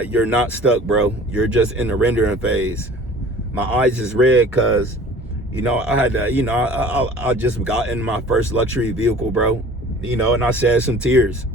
You're not stuck, bro. You're just in the rendering phase. My eyes is red because, I had to, I just got in my first luxury vehicle, bro. And I shed some tears.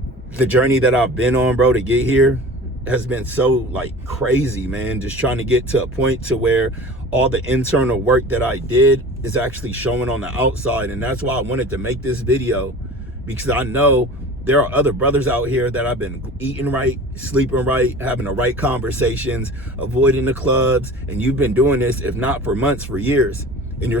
The journey that I've been on, bro, to get here has been so like crazy, man. Just trying to get to a point to where all the internal work that I did is actually showing on the outside. And that's why I wanted to make this video, because I know there are other brothers out here that have been eating right, sleeping right, having the right conversations, avoiding the clubs. And you've been doing this, if not for months, for years, and you're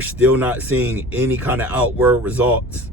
still not seeing any kind of outward results.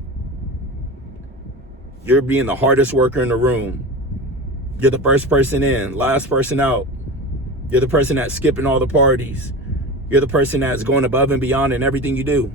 You're being the hardest worker in the room. You're the first person in, last person out. You're the person that's skipping all the parties. You're the person that's going above and beyond in everything you do.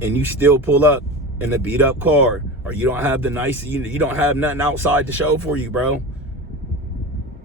And you still pull up in the beat up car, or you don't have the nice, you don't have nothing outside to show for you, bro.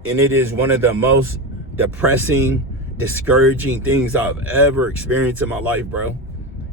And it is one of the most depressing, discouraging things I've ever experienced in my life, bro.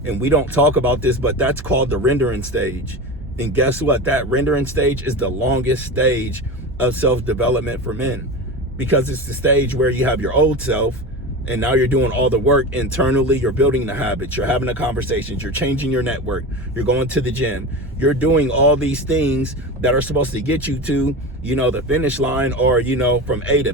And we don't talk about this, but that's called the rendering stage. And guess what? That rendering stage is the longest stage of self-development for men, because it's the stage where you have your old self and now you're doing all the work internally. You're building the habits, you're having the conversations, you're changing your network, you're going to the gym, you're doing all these things that are supposed to get you to, the finish line, or, from A to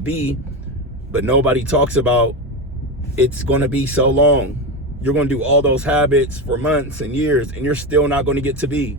B. But nobody talks about it's going to be so long. You're going to do all those habits for months and years, and you're still not going to get to B.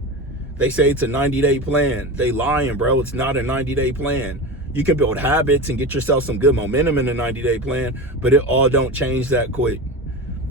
They say it's a 90-day plan. They lying, bro. It's not a 90-day plan. You can build habits and get yourself some good momentum in a 90-day plan, but it all don't change that quick.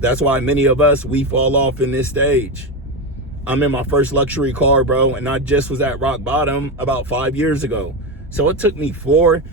That's why many of us, we fall off in this stage. I'm in my first luxury car, bro, and I just was at rock bottom about 5 years ago. So it took me about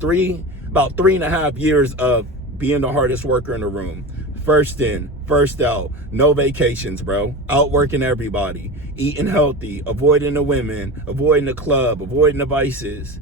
3.5 years of being the hardest worker in the room. First in, first out, no vacations, bro. Outworking everybody, eating healthy, avoiding the women, avoiding the club, avoiding the vices,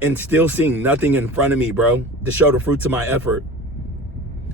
and still seeing nothing in front of me, bro, to show the fruits of my effort.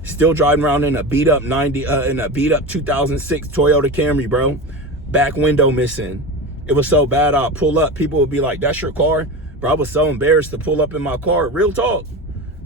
Still driving around in a beat up 2006 Toyota Camry, bro. Back window missing. It was so bad, I'll pull up. People would be like, "That's your car?" Bro, I was so embarrassed to pull up in my car, real talk,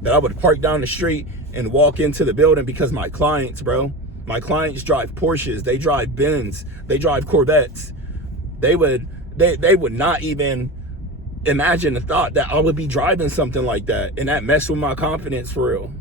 that I would park down the street and walk into the building, because my clients, bro, my clients drive Porsches, they drive Benz, they drive Corvettes. They would not even imagine the thought that I would be driving something like that, and that messed with my confidence for real.